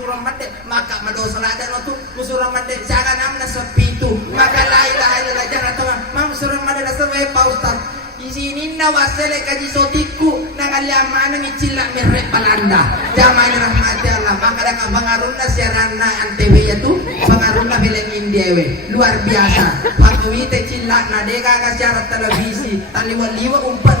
musuran mate maka madosa lada no tu musuran mate jangan amna sepitu maka la ilaha illallah jangan tuh musuran mate na sawe pa ustaz isinin na wasele kaji sotiku nangalyamana ngicila merek palanda jamaah rahmati Allah maka ada pengaruhna siarana antewe itu pengaruhna film India we luar biasa pagawite cila na deka ka siaran televisi taliwa-liwa umpat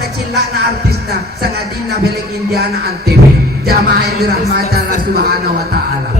na cila na artisna sangadin na film India na antewe jamaah rahmati Allah subhanahu wa ta'ala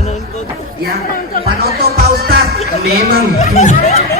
ya panonton Pak Ustaz memang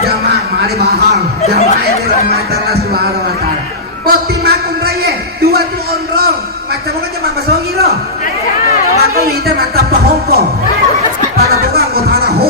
jamaah mari bahang jamaah rahmati Allah subhanahu wa ta'ala Boti makun raya, dua tu onrong, macam mana cuma basogi lo? Aku itu mata pahongko, pada bukan kau tanah ho.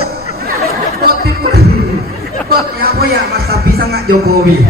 Boti pun, bot yang ya masa bisa nggak Jokowi,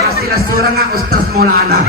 masih seorang nggak Ustaz Maulana,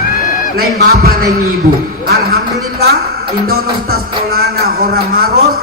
lain bapak lain ibu. Alhamdulillah, Indon Ustaz Maulana orang Maros,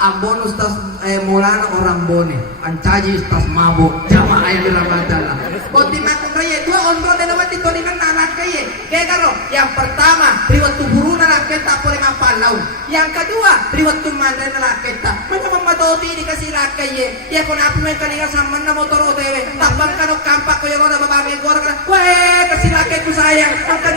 Ambon Ustaz Maulana orang Bone, Ancaji Ustaz Mabuk, jamaah yang dirahmatilah. Boti makun raya, dua onrong dan awat itu dengan anak kaya. Kayak karo, yang pertama riwat tuburu anak kita boleh ngapalau. Yang kedua riwat tumandai anak kita. Mana mematoti dikasih lakai ya kau napi main kalian sama na motor OTW. Tabang kano kampak kau yang ada bapak gor kan. Weh kasih lakai ku sayang. Angkat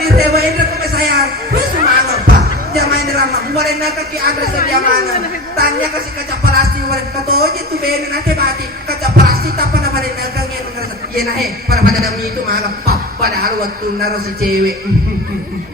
di TW ini kau sayang. Weh semangat pak. Jamaah drama. Bukan nak kaki adres dia mana. Tanya kasih kaca parasi bukan. Kata oje tu bener nanti bati. Kaca parasi tak pernah pada nagang yang ngerasa. Ya nahe para pada dami itu malah pak. Padahal waktu naruh si cewek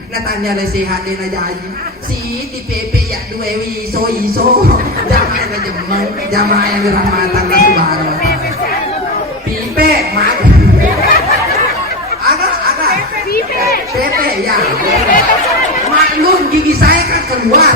natanya lah sehat dia aja si di PP ya dua iso jamaah yang jemang jamaah yang dirahmatan Allah subhanahu wa ta'ala pipe mak agak PP ya maklum gigi saya kan keluar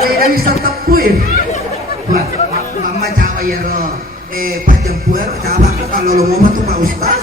jadi bisa tepui buat mama cawa ya lo panjang puer cawa kalau lo ngomong tuh Pak Ustaz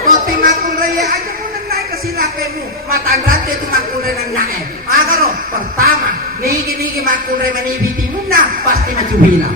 Koti makun raya aja mau naik ke silapemu matan rantai itu makun raya naik karo pertama niki makun raya manibiti muna pasti macubila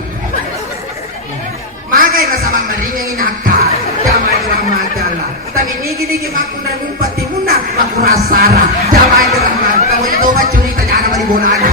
makai nasabang maringang inaka jamaah rahmat Allah tapi niki makun raya mumpati muna makurasara jamaah rahmat kamu itu macuri tajana bali bolana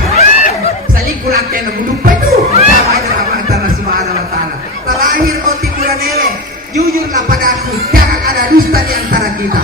saling kulang kena mudupa itu jamaah rahmat Allah subhanahu wa ta'ala terakhir koti bulan ele jujurlah pada aku jangan ada dusta di antara kita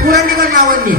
bulan dengan lawannya